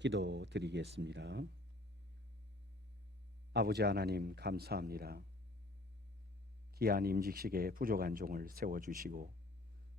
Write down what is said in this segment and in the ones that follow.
기도드리겠습니다. 아버지 하나님 감사합니다. 귀한 임직식에 부족한 종을 세워주시고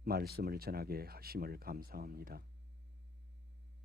말씀을 전하게 하심을 감사합니다.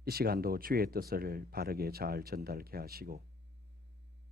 이 시간도 주의 뜻을 바르게 잘 전달케 하시고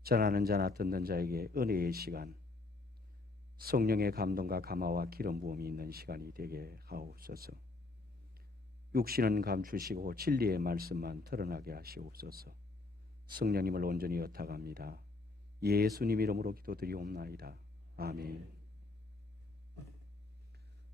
전하는 자나 듣는 자에게 은혜의 시간, 성령의 감동과 감화와 기름 부음이 있는 시간이 되게 하옵소서. 육신은 감추시고 진리의 말씀만 드러나게 하시옵소서. 성령님을 온전히 의탁합니다. 예수님 이름으로 기도드리옵나이다. 아멘.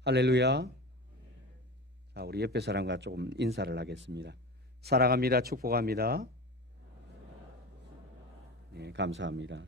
할렐루야. 자, 우리 옆에 사람과 조금 인사를 하겠습니다. 사랑합니다. 축복합니다. 네, 감사합니다.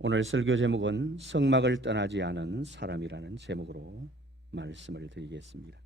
오늘 설교 제목은 성막을 떠나지 않은 사람이라는 제목으로 말씀을 드리겠습니다.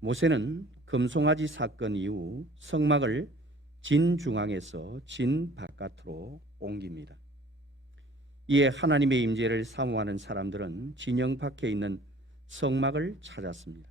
모세는 금송아지 사건 이후 성막을 진 중앙에서 진 바깥으로 옮깁니다. 이에 하나님의 임재를 사모하는 사람들은 진영 밖에 있는 성막을 찾았습니다.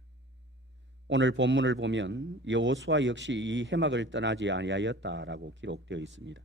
오늘 본문을 보면 여호수아 역시 이 회막을 떠나지 아니하였다라고 기록되어 있습니다.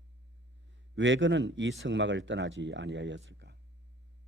왜 그는 이 성막을 떠나지 아니하였을까?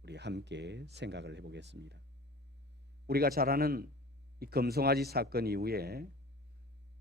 우리 함께 생각을 해보겠습니다. 우리가 잘 아는 이 금송아지 사건 이후에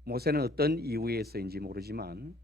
모세는 어떤 이유에서인지 모르지만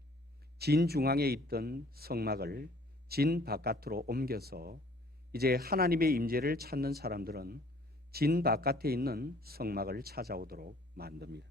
진 중앙에 있던 성막을 진 바깥으로 옮겨서 이제 하나님의 임재를 찾는 사람들은 진 바깥에 있는 성막을 찾아오도록 만듭니다.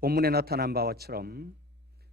본문에 나타난 바와처럼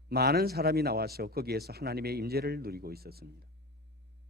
많은 사람이 나와서 거기에서 하나님의 임재를 누리고 있었습니다.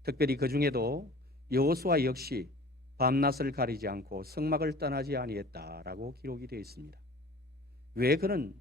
특별히 그 중에도 여호수아 역시 밤낮을 가리지 않고 성막을 떠나지 아니했다라고 기록이 되어 있습니다. 왜 그는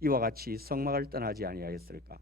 이와 같이 성막을 떠나지 아니하였을까?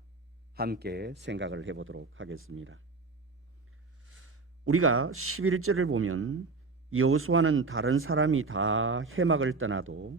함께 생각을 해보도록 하겠습니다. 우리가 11절을 보면 여호수아는 다른 사람이 다 회막을 떠나도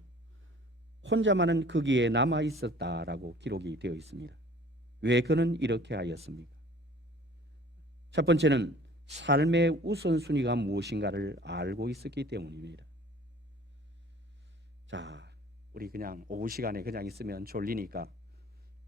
혼자만은 거기에 남아 있었다라고 기록이 되어 있습니다. 왜 그는 이렇게 하였습니까? 첫 번째는 삶의 우선순위가 무엇인가를 알고 있었기 때문입니다. 자, 우리 그냥 오후 시간에 그냥 있으면 졸리니까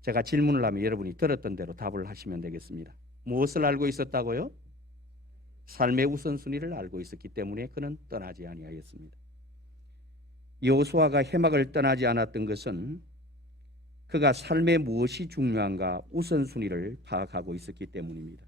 제가 질문을 하면 여러분이 들었던 대로 답을 하시면 되겠습니다. 무엇을 알고 있었다고요? 삶의 우선순위를 알고 있었기 때문에 그는 떠나지 아니하였습니다. 여호수아가 회막을 떠나지 않았던 것은 그가 삶에 무엇이 중요한가 우선순위를 파악하고 있었기 때문입니다.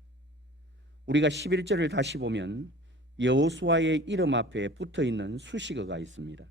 우리가 11절을 다시 보면 여호수아의 이름 앞에 붙어있는 수식어가 있습니다.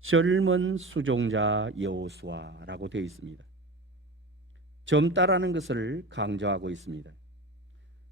젊은 수종자 여호수아라고 되어 있습니다. 젊다라는 것을 강조하고 있습니다.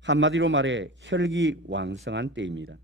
한마디로 말해 혈기왕성한 때입니다.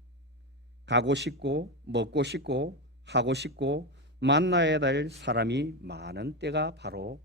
가고 싶고 먹고 싶고 하고 싶고 만나야 될 사람이 많은 때가 바로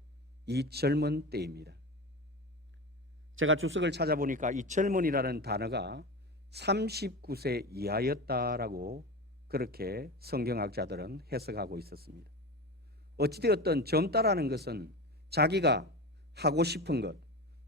이 젊은 때입니다. 제가 주석을 찾아보니까 이 젊은이라는 단어가 39세 이하였다라고 그렇게 성경학자들은 해석하고 있었습니다. 어찌되었든 젊다라는 것은 자기가 하고 싶은 것,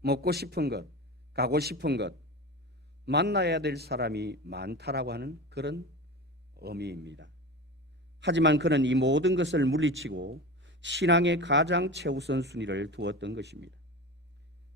먹고 싶은 것, 가고 싶은 것, 만나야 될 사람이 많다라고 하는 그런 의미입니다. 하지만 그는 이 모든 것을 물리치고 신앙의 가장 최우선 순위를 두었던 것입니다.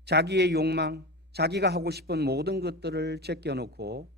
자기의 욕망, 자기가 하고 싶은 모든 것들을 제껴놓고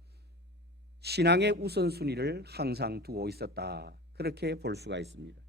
신앙의 우선순위를 항상 두고 있었다. 그렇게 볼 수가 있습니다.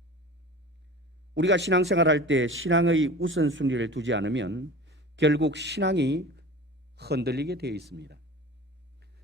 우리가 신앙생활할 때 신앙의 우선순위를 두지 않으면 결국 신앙이 흔들리게 되어 있습니다.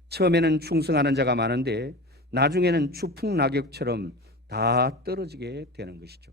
처음에는 충성하는 자가 많은데 나중에는 추풍낙엽처럼 다 떨어지게 되는 것이죠.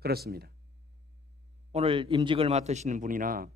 그렇습니다. 오늘 임직을 맡으시는 분이나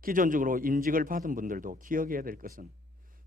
기존적으로 임직을 받은 분들도 기억해야 될 것은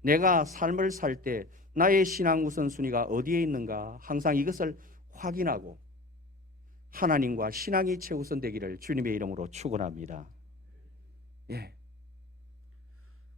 내가 삶을 살 때 나의 신앙 우선순위가 어디에 있는가 항상 이것을 확인하고 하나님과 신앙이 최우선 되기를 주님의 이름으로 축원합니다. 예.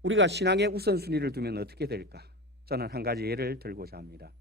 우리가 신앙의 우선순위를 두면 어떻게 될까? 저는 한 가지 예를 들고자 합니다.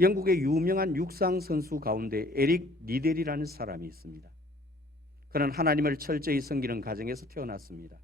영국의 유명한 육상 선수 가운데 에릭 리델이라는 사람이 있습니다. 그는 하나님을 철저히 섬기는 가정에서 태어났습니다.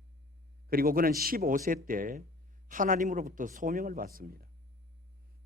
그리고 그는 15세 때 하나님으로부터 소명을 받습니다.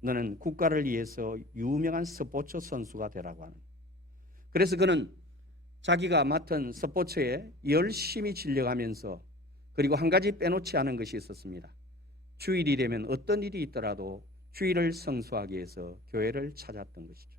너는 국가를 위해서 유명한 스포츠 선수가 되라고 하는. 그래서 그는 자기가 맡은 스포츠에 열심히 진력하면서, 그리고 한 가지 빼놓지 않은 것이 있었습니다. 주일이 되면 어떤 일이 있더라도 주일을 성수하기 위해서 교회를 찾았던 것이죠.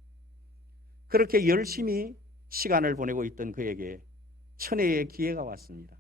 그렇게 열심히 시간을 보내고 있던 그에게 천혜의 기회가 왔습니다.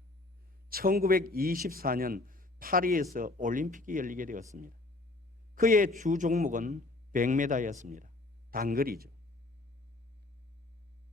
1924년 파리에서 올림픽이 열리게 되었습니다. 그의 주 종목은 100m였습니다. 단거리죠.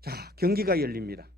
자, 경기가 열립니다.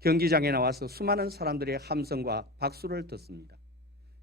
경기장에 나와서 수많은 사람들의 함성과 박수를 듣습니다.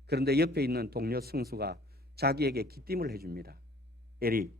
그런데 옆에 있는 동료 선수가 자기에게 기띔을 해줍니다. 에릭,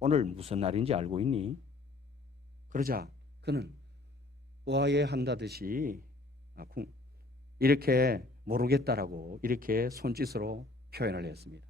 오늘 무슨 날인지 알고 있니? 그러자 그는 의아해한다듯이 이렇게 모르겠다라고 이렇게 손짓으로 표현을 했습니다.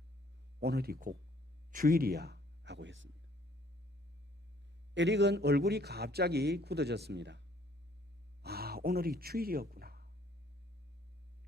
오늘이 곧 주일이야 라고 했습니다. 에릭은 얼굴이 갑자기 굳어졌습니다. 아, 오늘이 주일이었구나.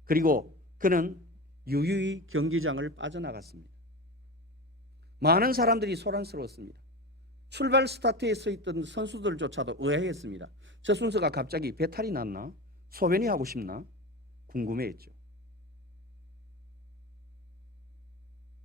그리고 그는 유유히 경기장을 빠져나갔습니다. 많은 사람들이 소란스러웠습니다. 출발 스타트에 서 있던 선수들조차도 의아했습니다. 저 순서가 갑자기 배탈이 났나? 소변이 하고 싶나? 궁금해했죠.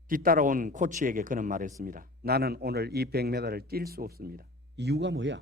뒤따라온 코치에게 그는 말했습니다. 나는 오늘 이 100m를 뛸 수 없습니다. 이유가 뭐야?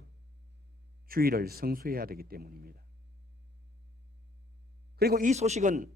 주일을 성수해야 되기 때문입니다. 그리고 이 소식은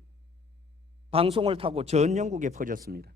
방송을 타고 전 영국에 퍼졌습니다.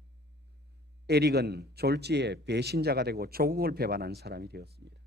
에릭은 졸지에 배신자가 되고 조국을 배반한 사람이 되었습니다.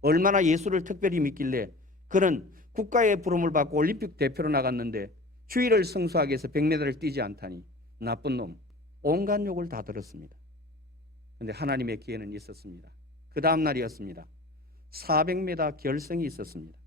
얼마나 예수를 특별히 믿길래 그는 국가의 부름을 받고 올림픽 대표로 나갔는데 주일을 성수하기 위해서 100m를 뛰지 않다니 나쁜 놈, 온갖 욕을 다 들었습니다. 그런데 하나님의 기회는 있었습니다. 그 다음 날이었습니다. 400m 결승이 있었습니다.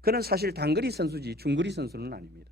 그는 사실 단거리 선수지 중거리 선수는 아닙니다.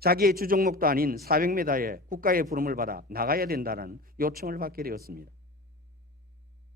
자기의 주종목도 아닌 400m에 국가의 부름을 받아 나가야 된다는 요청을 받게 되었습니다.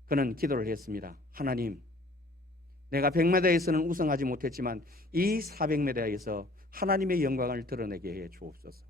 그는 기도를 했습니다. 하나님, 내가 100m에서는 우승하지 못했지만 이 400m에서 하나님의 영광을 드러내게 해 주옵소서.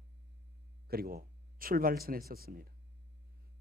그리고 출발선에 섰습니다.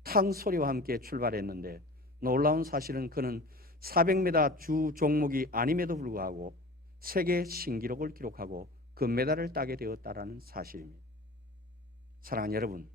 탕 소리와 함께 출발했는데 놀라운 사실은 그는 400m 주 종목이 아님에도 불구하고 세계 신기록을 기록하고 금메달을 따게 되었다는 사실입니다. 사랑하는 여러분,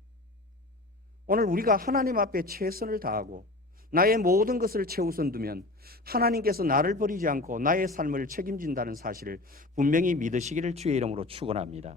오늘 우리가 하나님 앞에 최선을 다하고 나의 모든 것을 최우선 두면 하나님께서 나를 버리지 않고 나의 삶을 책임진다는 사실을 분명히 믿으시기를 주의 이름으로 축원합니다.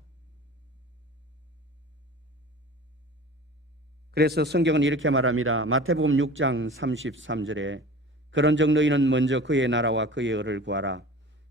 그래서 성경은 이렇게 말합니다. 마태복음 6장 33절에 그런즉 너희는 먼저 그의 나라와 그의 의를 구하라.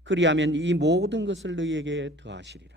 그리하면 이 모든 것을 너희에게 더하시리라.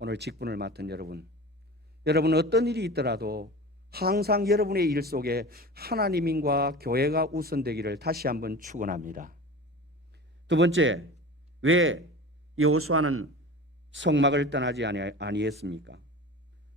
오늘 직분을 맡은 여러분, 여러분 어떤 일이 있더라도 항상 여러분의 일 속에 하나님과 교회가 우선되기를 다시 한번 축원합니다. 두 번째, 왜 여호수아는 성막을 떠나지 아니했습니까?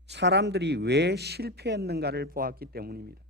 사람들이 왜 실패했는가를 보았기 때문입니다.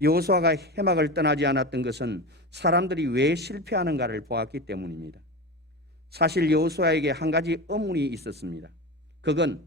여호수아가 회막을 떠나지 않았던 것은 사람들이 왜 실패하는가를 보았기 때문입니다. 사실 여호수아에게 한 가지 의문이 있었습니다. 그건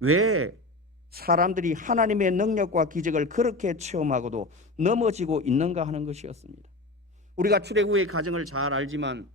왜 사람들이 하나님의 능력과 기적을 그렇게 체험하고도 넘어지고 있는가 하는 것이었습니다. 우리가 출애굽의 과정을 잘 알지만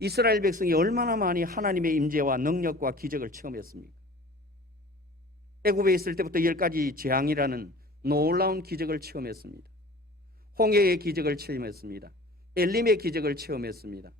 이스라엘 백성이 얼마나 많이 하나님의 임재와 능력과 기적을 체험했습니까? 애굽에 있을 때부터 10가지 재앙이라는 놀라운 기적을 체험했습니다. 홍해의 기적을 체험했습니다. 엘림의 기적을 체험했습니다.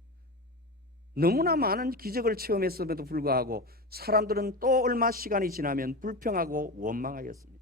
너무나 많은 기적을 체험했음에도 불구하고 사람들은 또 얼마 시간이 지나면 불평하고 원망하였습니다.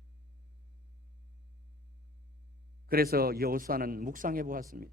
그래서 여호수아는 묵상해 보았습니다.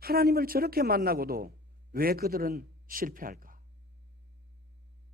하나님을 저렇게 만나고도 왜 그들은 실패할까?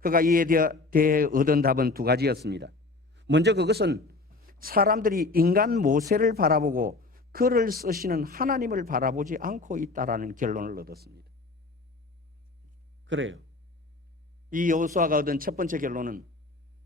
그가 이에 대해 얻은 답은 두 가지였습니다. 먼저 그것은 사람들이 인간 모세를 바라보고 글을 쓰시는 하나님을 바라보지 않고 있다라는 결론을 얻었습니다. 그래요. 이 여호수아가 얻은 첫 번째 결론은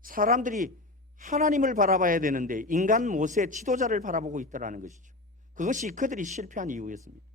사람들이 하나님을 바라봐야 되는데 인간 모세 지도자를 바라보고 있다라는 것이죠. 그것이 그들이 실패한 이유였습니다.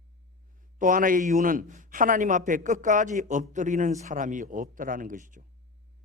또 하나의 이유는 하나님 앞에 끝까지 엎드리는 사람이 없다라는 것이죠.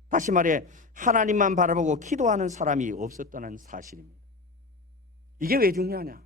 다시 말해 하나님만 바라보고 기도하는 사람이 없었다는 사실입니다. 이게 왜 중요하냐?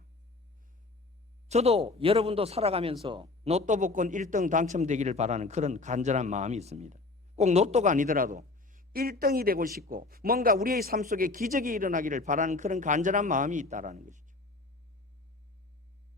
저도 여러분도 살아가면서 로또 복권 1등 당첨되기를 바라는 그런 간절한 마음이 있습니다. 꼭 로또가 아니더라도 1등이 되고 싶고 뭔가 우리의 삶 속에 기적이 일어나기를 바라는 그런 간절한 마음이 있다는 것이죠.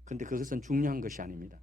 그런데 그것은 중요한 것이 아닙니다.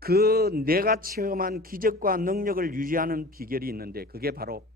그 내가 체험한 기적과 능력을 유지하는 비결이 있는데 그게 바로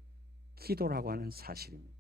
기도라고 하는 사실입니다.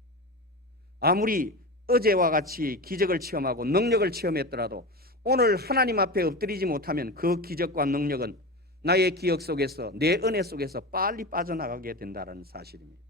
아무리 어제와 같이 기적을 체험하고 능력을 체험했더라도 오늘 하나님 앞에 엎드리지 못하면 그 기적과 능력은 나의 기억 속에서 내 은혜 속에서 빨리 빠져나가게 된다는 사실입니다.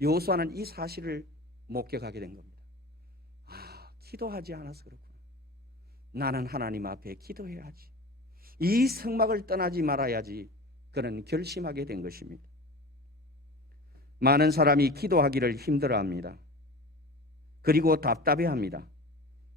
여호수아는 이 사실을 목격하게 된 겁니다. 기도하지 않아서 그렇구나. 나는 하나님 앞에 기도해야지. 이 성막을 떠나지 말아야지. 그런 결심하게 된 것입니다. 많은 사람이 기도하기를 힘들어합니다. 그리고 답답해합니다.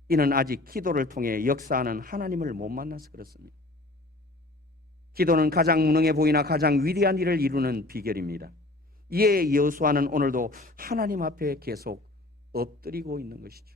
이는 아직 기도를 통해 역사하는 하나님을 못 만나서 그렇습니다. 기도는 가장 무능해 보이나 가장 위대한 일을 이루는 비결입니다. 이에 여호수아는 오늘도 하나님 앞에 계속 엎드리고 있는 것이죠.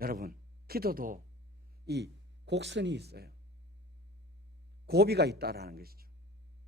여러분, 기도도 이 곡선이 있어요. 고비가 있다라는 것이죠.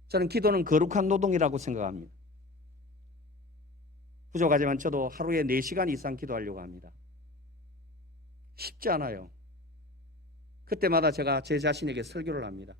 저는 기도는 거룩한 노동이라고 생각합니다. 부족하지만 저도 하루에 4시간 이상 기도하려고 합니다. 쉽지 않아요. 그때마다 제가 제 자신에게 설교를 합니다.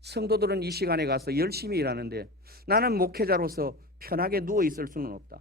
성도들은 이 시간에 가서 열심히 일하는데 나는 목회자로서 편하게 누워 있을 수는 없다.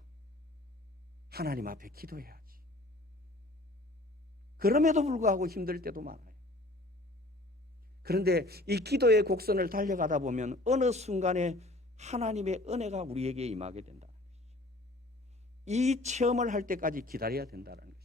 하나님 앞에 기도해야지. 그럼에도 불구하고 힘들 때도 많아요. 그런데 이 기도의 곡선을 달려가다 보면 어느 순간에 하나님의 은혜가 우리에게 임하게 된다. 이 체험을 할 때까지 기다려야 된다는 것입니다.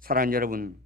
사랑하는 여러분,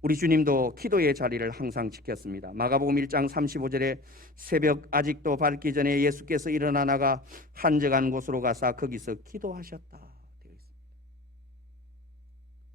우리 주님도 기도의 자리를 항상 지켰습니다. 마가복음 1장 35절에 새벽 아직도 밝기 전에 예수께서 일어나 나가 한적한 곳으로 가사 거기서 기도하셨다 되어 있습니다.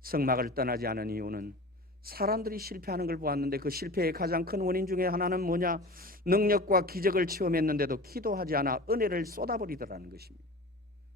성막을 떠나지 않은 이유는 사람들이 실패하는 걸 보았는데 그 실패의 가장 큰 원인 중에 하나는 뭐냐? 능력과 기적을 체험했는데도 기도하지 않아 은혜를 쏟아버리더라는 것입니다.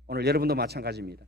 오늘 여러분도 마찬가지입니다.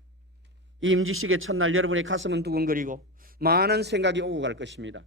이 임지식의 첫날 여러분의 가슴은 두근거리고 많은 생각이 오고 갈 것입니다.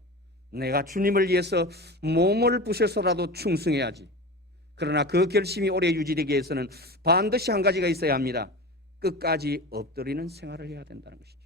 내가 주님을 위해서 몸을 부셔서라도 충성해야지. 그러나 그 결심이 오래 유지되기 위해서는 반드시 한 가지가 있어야 합니다. 끝까지 엎드리는 생활을 해야 된다는 것이죠.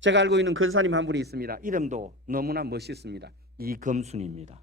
제가 알고 있는 권사님 한 분이 있습니다. 이름도 너무나 멋있습니다. 이검순입니다.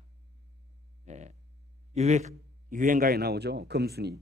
예. 유행가에 나오죠. 검순이.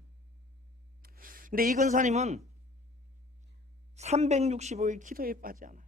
근데 이 권사님은 365일 기도에 빠지 않아요.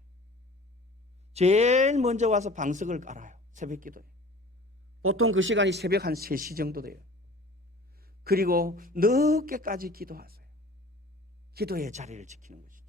제일 먼저 와서 방석을 깔아요. 새벽 기도에. 보통 그 시간이 새벽 한 3시 정도 돼요. 그리고 늦게까지 기도하세요. 기도의 자리를 지키는 것이죠.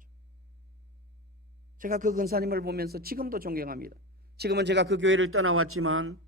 제가 그 권사님을 보면서 지금도 존경합니다. 지금은 제가 그 교회를 떠나왔지만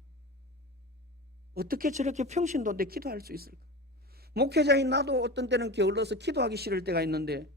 어떻게 저렇게 평신도인데 기도할 수 있을까? 목회자인 나도 어떤 때는 게을러서 기도하기 싫을 때가 있는데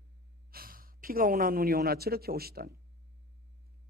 비가 오나 눈이 오나 저렇게 오시다니.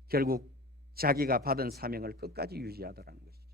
결국 자기가 받은 사명을 끝까지 유지하더라는 것이죠.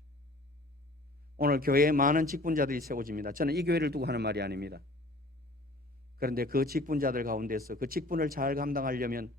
오늘 교회에 많은 직분자들이 세워집니다. 저는 이 교회를 두고 하는 말이 아닙니다. 그런데 그 직분자들 가운데서 그 직분을 잘 감당하려면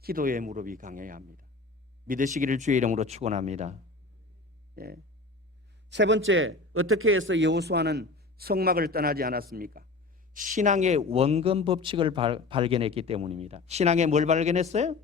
기도의 무릎이 강해야 합니다. 믿으시기를 주의 이름으로 축원합니다. 예. 세 번째, 어떻게 해서 여호수아는 성막을 떠나지 않았습니까? 신앙의 원근 법칙을 발견했기 때문입니다. 신앙의 뭘 발견했어요?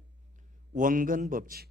원근 법칙.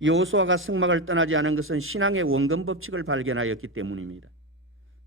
여호수아가 성막을 떠나지 않은 것은 신앙의 원근 법칙을 발견하였기 때문입니다.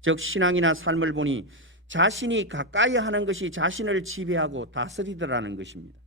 즉 신앙이나 삶을 보니 자신이 가까이 하는 것이 자신을 지배하고 다스리더라는 것입니다.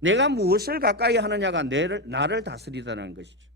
내가 무엇을 가까이 하느냐가 나를 다스리더라는 것이죠.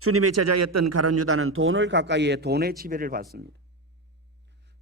주님의 제자였던 가룟 유다는 돈을 가까이 해 돈의 지배를 받습니다.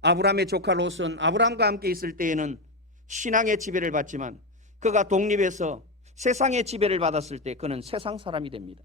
아브라함의 조카 롯은 아브라함과 함께 있을 때에는 신앙의 지배를 받지만 그가 독립해서 세상의 지배를 받았을 때 그는 세상 사람이 됩니다.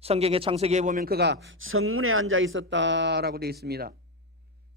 성경의 창세기에 보면 그가 성문에 앉아 있었다라고 되어 있습니다.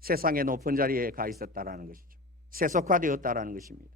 세상의 높은 자리에 가 있었다라는 것이죠. 세속화되었다라는 것입니다.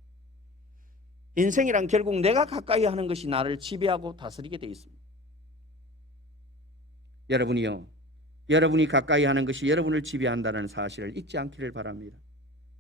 인생이란 결국 내가 가까이 하는 것이 나를 지배하고 다스리게 되어 있습니다. 여러분이요, 여러분이 가까이 하는 것이 여러분을 지배한다는 사실을 잊지 않기를 바랍니다.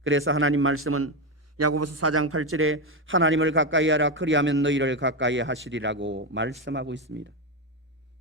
그래서 하나님 말씀은 야고보서 4장 8절에 하나님을 가까이 하라 그리하면 너희를 가까이 하시리라고 말씀하고 있습니다.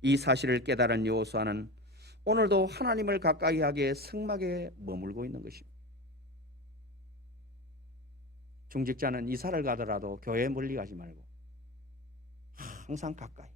이 사실을 깨달은 여호수아는 오늘도 하나님을 가까이 하기에 성막에 머물고 있는 것입니다. 중직자는 이사를 가더라도 교회에 멀리 가지 말고 항상 가까이,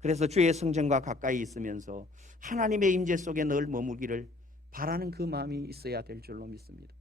그래서 주의 성전과 가까이 있으면서 하나님의 임재 속에 늘 머물기를 바라는 그 마음이 있어야 될 줄로 믿습니다.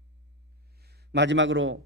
마지막으로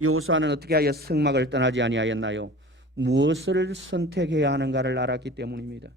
여호수아는 어떻게 하여 성막을 떠나지 아니하였나요? 무엇을 선택해야 하는가를 알았기 때문입니다.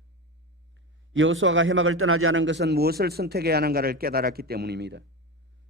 여호수아가 회막을 떠나지 않은 것은 무엇을 선택해야 하는가를 깨달았기 때문입니다.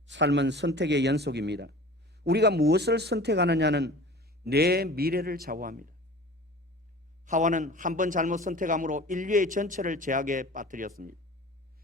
삶은 선택의 연속입니다. 우리가 무엇을 선택하느냐는 내 미래를 좌우합니다. 하와는 한 번 잘못 선택함으로 인류의 전체를 죄악에 빠뜨렸습니다.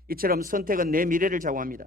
이처럼 선택은 내 미래를 좌우합니다.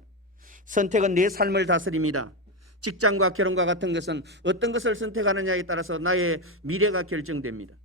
선택은 내 삶을 다스립니다. 직장과 결혼과 같은 것은 어떤 것을 선택하느냐에 따라서 나의 미래가 결정됩니다.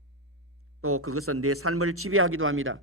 또 그것은 내 삶을 지배하기도 합니다.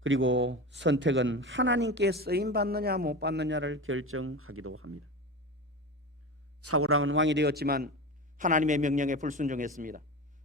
그리고 선택은 하나님께 쓰임받느냐 못 받느냐를 결정하기도 합니다. 사울왕은 왕이 되었지만 하나님의 명령에 불순종했습니다.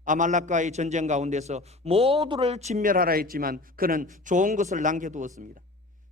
아말렉과의 전쟁 가운데서 모두를 진멸하라 했지만 그는 좋은 것을 남겨두었습니다.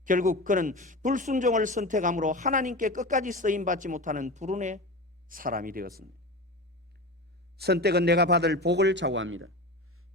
결국 그는 불순종을 선택함으로 하나님께 끝까지 쓰임받지 못하는 불운의 사람이 되었습니다. 선택은 내가 받을 복을 좌우합니다.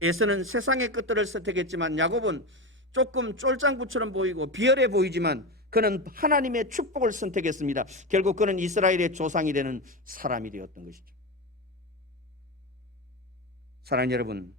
에서는 세상의 것들을 선택했지만 야곱은 조금 쫄장구처럼 보이고 비열해 보이지만 그는 하나님의 축복을 선택했습니다. 결국 그는 이스라엘의 조상이 되는 사람이 되었던 것이죠. 사랑하는 여러분,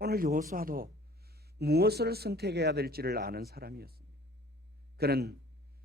오늘 여호수아도 무엇을 선택해야 될지를 아는 사람이었습니다. 그는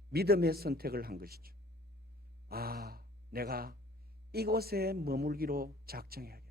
믿음의 선택을 한 것이죠. 내가 이곳에 머물기로 작정해야겠다.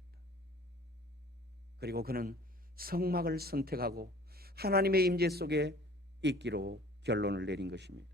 그리고 그는 성막을 선택하고 하나님의 임재 속에 있기로 결론을 내린 것입니다.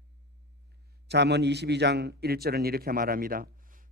잠언 22장 1절은 이렇게 말합니다.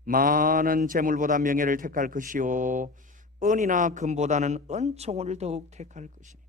많은 재물보다 명예를 택할 것이요 은이나 금보다는 은총을 더욱 택할 것이니라.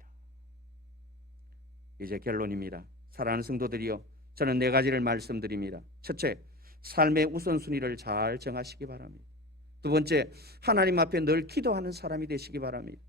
이제 결론입니다. 사랑하는 성도들이여, 저는 4가지를 말씀드립니다. 첫째, 삶의 우선순위를 잘 정하시기 바랍니다. 두 번째, 하나님 앞에 늘 기도하는 사람이 되시기 바랍니다.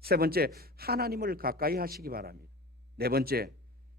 세 번째, 하나님을 가까이 하시기 바랍니다. 네 번째,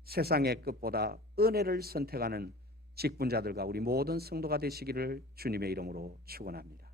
세상의 끝보다 은혜를 선택하는 직분자들과 우리 모든 성도가 되시기를 주님의 이름으로 축원합니다.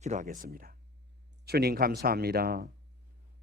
기도하겠습니다. 주님 감사합니다.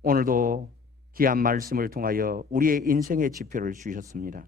오늘도 귀한 말씀을 통하여 우리의 인생의 지표를 주셨습니다.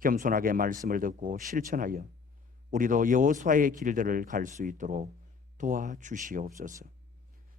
겸손하게 말씀을 듣고 실천하여 우리도 여호수아의 길들을 갈 수 있도록 도와주시옵소서.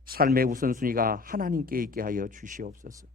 삶의 우선순위가 하나님께 있게 하여 주시옵소서.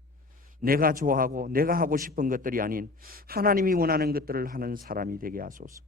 내가 좋아하고 내가 하고 싶은 것들이 아닌 하나님이 원하는 것들을 하는 사람이 되게 하소서.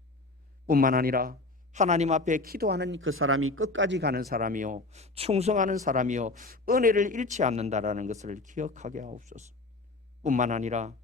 뿐만 아니라 하나님 앞에 기도하는 그 사람이 끝까지 가는 사람이요 충성하는 사람이요 은혜를 잃지 않는다라는 것을 기억하게 하옵소서. 뿐만 아니라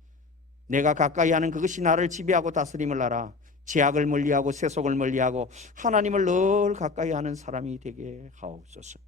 내가 가까이 하는 그것이 나를 지배하고 다스림을 알아 죄악을 멀리하고 세속을 멀리하고 하나님을 늘 가까이 하는 사람이 되게 하옵소서.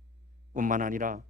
뿐만 아니라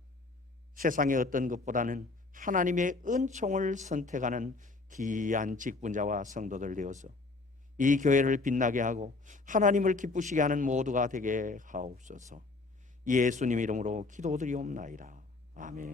세상의 어떤 것보다는 하나님의 은총을 선택하는 귀한 직분자와 성도들 되어서 이 교회를 빛나게 하고 하나님을 기쁘시게 하는 모두가 되게 하옵소서. 예수님 이름으로 기도드리옵나이다. 아멘.